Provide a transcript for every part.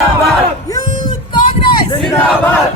Youth Congress जिंदाबाद.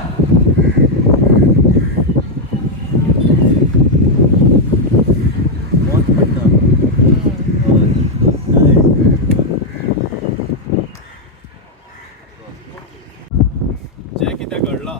जे कितें घडलां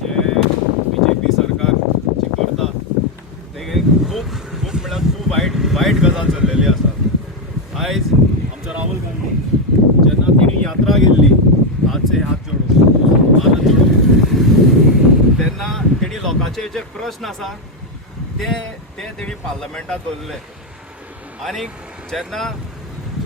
जे BJP सरकार जी करता ते खूब म्हळ्यार खूब वायट गजाल चल्लेली आसा. आयज आमचो राहुल गांधी जेन्ना तिणी यात्रा गेल्ली हात से हात जोडून भारत जोडून तेन्ना तेणी लोकांचे जे प्रश्न आसा ते तेणी पार्लमेंटात दवरले. आनी जेन्ना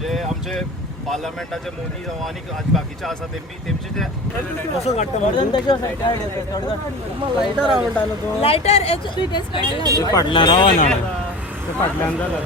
जे आमचे पार्लमेंटाचे मोदी जावं आनी बाकीचे आसा तेमचे जे लायटर फाटल्यान रावा ना ते फाटल्यान जाल्यार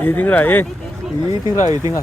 ही थिंगा ही थिंगा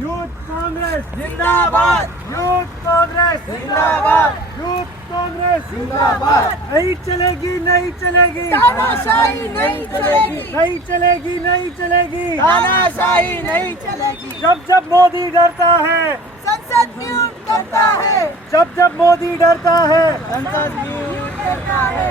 यूथ कांग्रेस जिंदाबाद. यूथ कांग्रेस जिंदाबाद. यूथ कांग्रेस जिंदाबाद. नहीं चलेगी नहीं चलेगी तानाशाही नहीं चलेगी नहीं चलेगी नहीं चलेगी तानाशाही नहीं चलेगी. जब जब मोदी डरता है संसद म्यूट करता है जब जब मोदी डरता है संसद म्यूट करता है.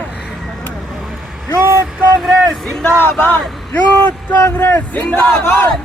यूथ कांग्रेस जिंदाबाद यूथ कांग्रेस जिंदाबाद.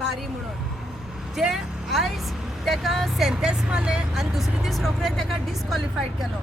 भारी म्हणून जे आयज तेका सेंटेन्स मारले आनी दुसरे दीस रोखडें तेका डिस्क्वॉलिफायड केलो.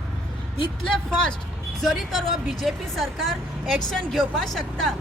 इतले फास्ट जरी तर हो BJP सरकार एक्शन घेवपाक शकता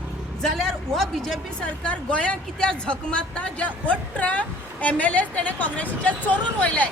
जाल्यार हो BJP सरकार गोंयांत कित्याक झक मारता जे 18 MLAs तेणें काँग्रेसीचे चोरून वयल्याय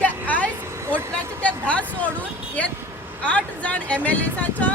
ते आयज 18चे ते 10 सोडून हे 8 जाण MLAसाचो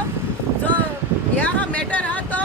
जो हे आहा मॅटर आहा तो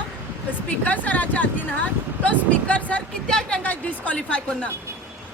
स्पीकर सराच्या हातीन आहा. तो स्पीकर सर कित्याक तांकां डिस्क्वॉलिफाय करना.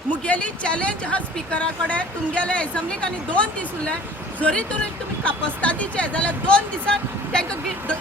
मुगेली चॅलेंज आहा स्पीकरा कडेन तुमगेले एसेंब्लीक आनी 2 दीस उरले जरी तर तुमी कापस्ता दिचे जाल्यार 2 दिसांत तांकां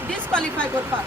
डिस्क्वॉलिफाय करपाक.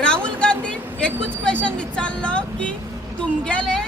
राहुल गांधी एकूच क्वेश्चन विचारलो की तुमगेले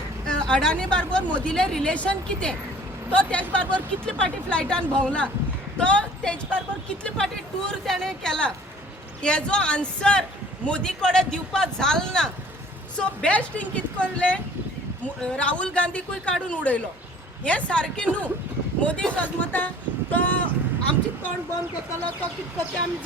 अडानी बरोबर मोदीले रिलेशन कितें. तो तेज बरोबर कितले फाटी फ्लायटान भोंवला तो तेज बरोबर कितले फाटी टूर तेणें केला हेजो आन्सर मोदी कडेन दिवपाक जाल ना. सो बेस्ट थिंग कितें करलें राहुल गांधीकूय काडून उडयलो. हें सारकें न्हू. मोदी गजमता तो आमची तोंड बंद करतलो तो कितको ते आमी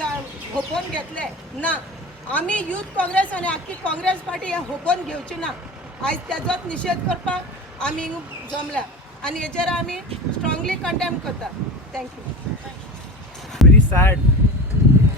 होपोवन घेतले ना. आमी यूथ काँग्रेस आनी आख्खी काँग्रेस पार्टी हें होपोवन घेवची ना. आयज तेजोच निशेध करपाक आमी जमल्या आनी हेजेर आमी स्ट्रॉंगली कंडेम करता. Thank you. Very sad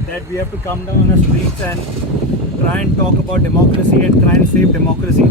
that we have to come down on the streets and try and talk about democracy and try and save democracy.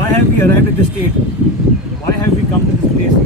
Why have we arrived at this state? Why have we come to this place?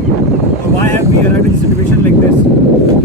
Or why have we arrived in a situation like this?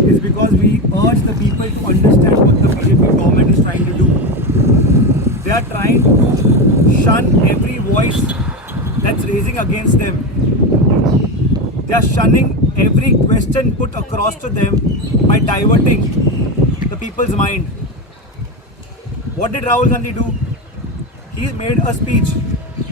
It's because we urge the people to understand what the BJP government is trying to do. They are trying to shun every voice that's raising against them. They are shunning every question put across to them by diverting the people's mind. What did Rahul Gandhi do? He made a speech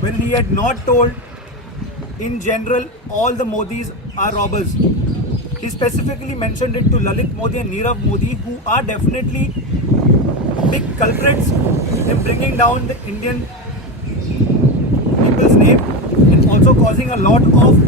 when he had not told in general all the Modis are robbers. He specifically mentioned it to Lalit Modi and Nirav Modi, who are definitely big culprits in bringing down the Indian people's name and also causing a lot of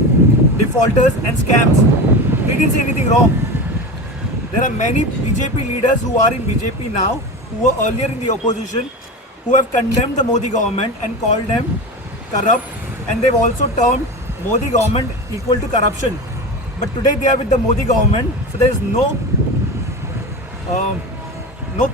defaulters and scams. He didn't say anything wrong. There are many BJP leaders who are in BJP now, who were earlier in the opposition, who have condemned the Modi government and called them corrupt, and they've also termed Modi government equal to corruption. But today they are with the Modi government, so there is no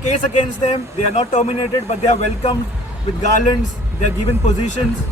case against them. They are not terminated, but they are welcomed with garlands. They are given positions.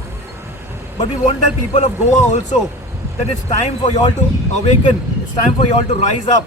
But we want to tell people of Goa also that it's time for y'all to awaken. It's time for y'all to rise up.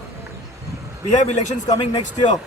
We have elections coming next year.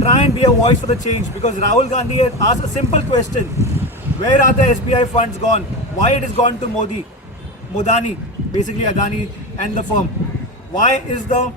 Try and be a voice for the change, because Rahul Gandhi has asked a simple question. Where are the SBI funds gone? Why it is gone to Modani, basically Adani and the firm? Why is the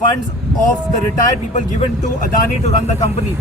funds of the retired people given to Adani to run the company?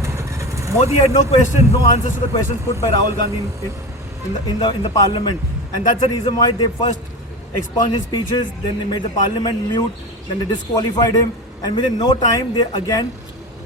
Modi had no questions, no answers to the questions put by Rahul Gandhi in the parliament, and that's the reason why they first expunged his speeches, then they made the parliament mute, then they disqualified him, and within no time they again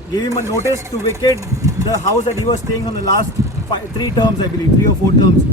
gave him a notice to vacate the house that he was staying on the last 3 terms, I believe, 3 or 4 terms.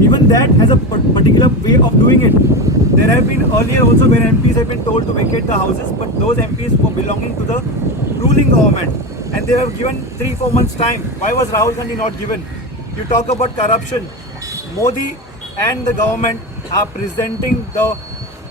Even that has a particular way of doing it. There have been earlier also where MPs have been told to vacate the houses, but those MPs were belonging to the ruling government, and they have given 3-4 months time. Why was Rahul Gandhi not given? You talk about corruption. Modi and the government are presenting the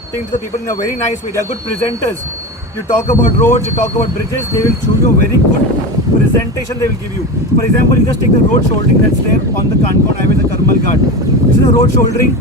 thing to the people in a very nice way. They are good presenters. You talk about roads, you talk about bridges, they will show you a very good presentation they will give you. For example, you just take the road shouldering that's there on the Kankod Highway, the Karmal Ghat. This is a road shouldering.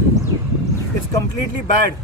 It's completely bad.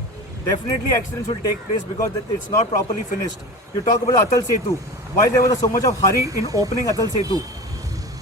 Definitely accidents will take place because it's not properly finished. You talk about Atal Setu. Why there was so much of hurry in opening Atal Setu?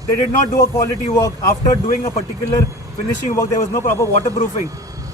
They did not do a quality work. After doing a particular finishing work, there was no proper waterproofing.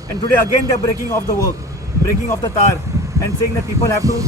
And today again they are breaking off the work, breaking off the tar, and saying that people have to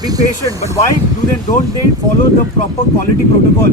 be patient. But why don't they follow the proper quality protocol?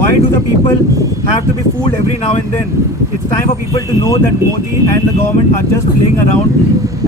Why do the people have to be fooled every now and then? It's time for people to know that Modi and the government are just playing around,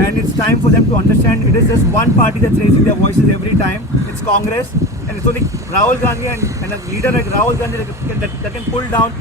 and it's time for them to understand it is just one party that's raising their voices every time. It's Congress, and it's only Rahul Gandhi and a leader like Rahul Gandhi that can pull down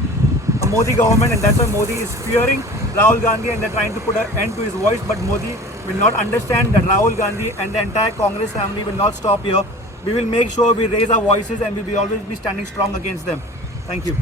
a Modi government, and that's why Modi is fearing Rahul Gandhi and they're trying to put an end to his voice. But Modi will not understand that Rahul Gandhi and the entire Congress family will not stop here. We will make sure we raise our voices and we will always be standing strong against them. Thank you.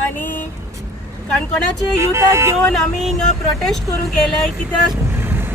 आणि काणकोणाचे युथाक घेवन आमी हिंगा prostate करूंक केल्याय कित्याक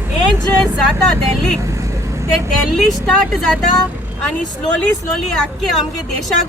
हें जे जाता दिल्लीक ते दिल्ली स्टार्ट जाता आनी स्लोली आख्खे आमगे देशाक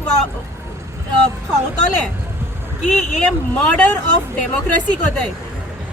फावतले की हे मर्डर ऑफ डेमोक्रेसी कोताय.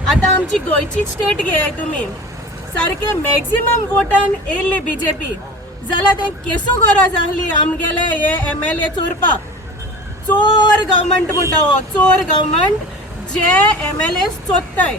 आतां आमची गोंयची स्टेट घेयाय तुमी, सारके मॅक्झिमम वोटान येयल्ली बीजेपी, जाल्यार तें केसो गरज आहली आमगेले हे MLA चोरपाक. चोर गव्हर्मेंट म्हणटा हो, चोर गव्हर्मेंट जे MLA चोरताय.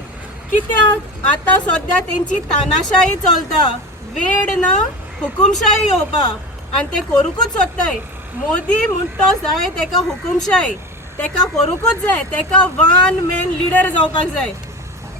कित्याक आतां सद्या तेंची तानाशाही चलता, वेड ना हुकुमशाही येवपाक, आनी ते करूंकूच सोदताय. मोदी म्हणटा जाय तेका हुकुमशाही, तेका करूंकूच जाय, तेका वन मॅन लिडर जावपाक जाय.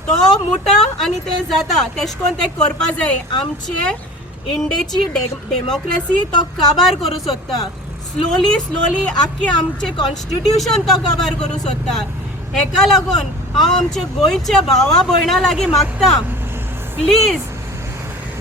तो मुटा आनी ते जाता तेश कोन ते करपा जाय. आमचे इंडियेची डेमोक्रेसी तो काबार करूं सोदता. स्लोली आख्खे आमचे कॉन्स्टिट्यूशन तो काबार करूं सोदता. हेका लागून हांव आमचे गोंयच्या भावा भयणां लागीं मागता, प्लीज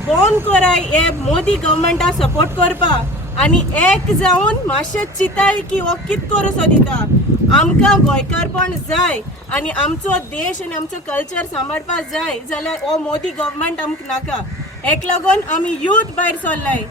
बंद कराय हे मोदी गव्हर्मेंटा सपोर्ट करपाक आनी एक जावन मातशें चिताय की हो कित करूं सोदिता. आमकां गोंयकारपण जाय आनी आमचो देश आनी आमचो कल्चर सांबाळपाक जाय जाल्यार हो मोदी गव्हर्मेंट आमकां नाका. हेक लागून आमी यूथ भायर सरलाय.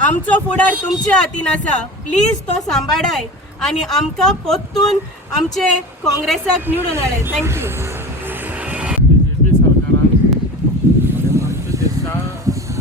आमचो फुडार तुमच्या हातीन आसा, प्लीज तो सांबाळाय आनी आमकां परतून आमचे काँग्रेसाक निवडून हाडय. थँक्यू. बीजेपी सरकारान आमच्या देशा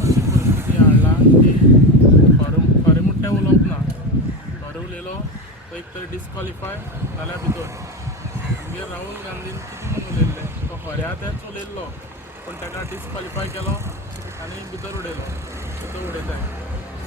अशी परिस्थिती हाडला की खरें म्हणटा उलोवप ना. खरें उलयलो तो एक तर डिस्क्वॉलिफाय नाल्यार भितर. आमगे राहुल गांधीन कितें म्हणून उलयल्लें, तो खऱ्या तेच उलयल्लो पूण ताका डिस्क्वॉलिफाय केलो आनी भितर उडयलो. भितर उडयताय.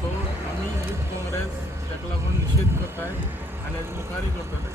सो आमी यूथ काँग्रेस ताका लागून निशेध करताय आनी हेजे मुखारय करतले.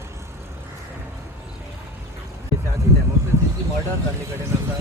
देशाची डेमोक्रेसीची मर्डर जाल्ले कडेन आसा.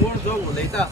कोण जो उलयता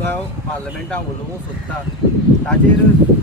तो पार्लमेंटान उलोवंक सोदता, ताजेर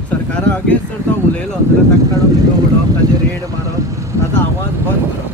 सरकारा अगेन्स्ट जर तो उलयलो जाल्यार ताका काडून भितर उडोवप, ताजेर रेड मारप, ताचो आवाज बंद करप.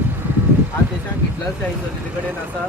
आज देशाक हिटलरशाही चलिल्ले कडेन आसा.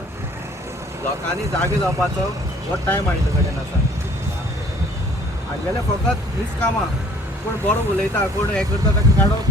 लोकांनी जागे जावपाचो हो टायम आयिल्ले कडेन आसा. आयलेले फकत हीच कामां. कोण बरो उलयता, कोण हें करता ताका काडप,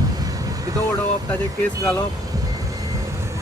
भितर उडोवप, ताजेर केस घालप.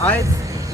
आयज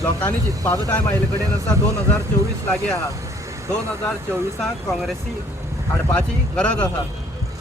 लोकांनी चिंतपाचो टायम आयिल्ले कडेन आसा. 2024 लागीं आहा. 2024 काँग्रेसी हाडपाची गरज आसा.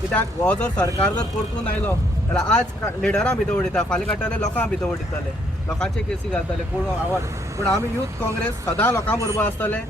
कित्याक हो जर सरकार जर परतून आयलो जाल्यार आज लिडरां भितर उडयता, फाल्यां काडटले लोकां भितर उडयतले, लोकांचे केसी घालतले, कोण आवाज. पूण आमी यूथ काँग्रेस सदां लोकां बरोबर आसतले.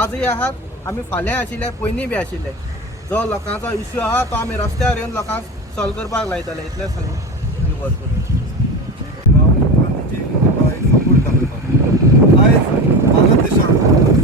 आजय आहात, आमी फाल्यां आशिल्ले, पयलीं बी आशिल्ले. जो लोकांचो इश्यू आहा तो आमी रस्त्यार येवन लोकांक सॉल्व करपाक लायतले. इतलेंच सांगून वर्स आयज भारत देशात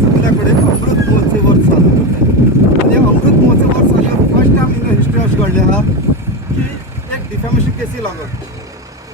सगळ्या कडेन अमृत महोत्सव वर्स साजरो करतात. आनी अमृत महोत्सव वर्स फर्स्ट टायम इन हिस्ट्री अशें घडलें आहा की एक डिफॅमेशन केसी लागून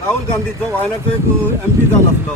राहुल गांधी जो वायनाचो एक MP जावन आसलो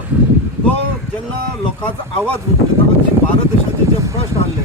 तो जेन्ना लोकांचो आवाज उठलो अख्खे भारत देशाचे जे प्रश्न आहले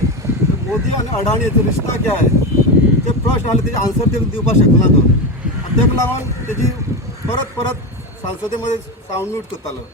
मोदी आनी अडाणीचो रिश्ता क्या है जे प्रश्न आहले तेजे आन्सर ते दिवपाक शकना तो आनी तेका लागून तेजी परत संसदेमध्ये सावंड म्यूट करतालो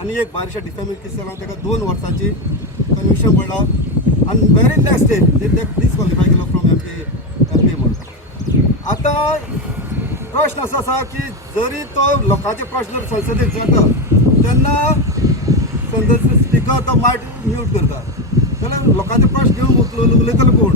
आनी एक बारीकशा डिफेमेशन केस जावन तेका 2 वर्सांची कन्विक्शन पडला आनी वेरी नेक्स्ट डे ते डिस्क्वॉलिफाय केलो फ्रॉम MP म्हणून. आतां प्रश्न असो आसा की जरी तो लोकांचे प्रश्न जर संसदेक जाता तेन्ना संसद स्पिकर तो मायट म्यूट करता जाल्यार लोकांचे प्रश्न घेवन उलयतलो कोण.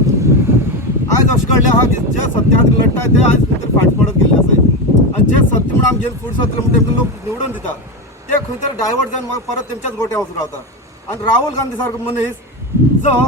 आयज अशें कळ्ळें आहा की जे सत्या खातीर लढटाय ते आयज भितर फाट पडत गेल्ले आसाय आनी जे सत्य म्हणून आमी घेवन फुडें सरतले म्हणून तेमकां लोक निवडून दिता ते खंय तरी डायवर्ट जावन मागीर परत तेमच्याच गोट्या वचून रावता. आनी राहुल गांधी सारको मनीस जो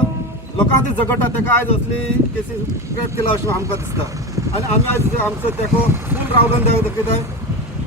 लोकां खातीर झगडटा ताका आयज असली केसीस क्रेप केला अशें आमकां दिसता आनी आमी आयज आमचो तेको फूल राहुल गांधी दाखयताय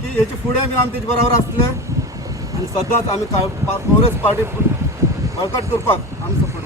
की हेचे फुडें आमी तेजे बरोबर आसतले आनी सदांच आमी काँग्रेस पार्टी बळकट करपाक आमचो फुडें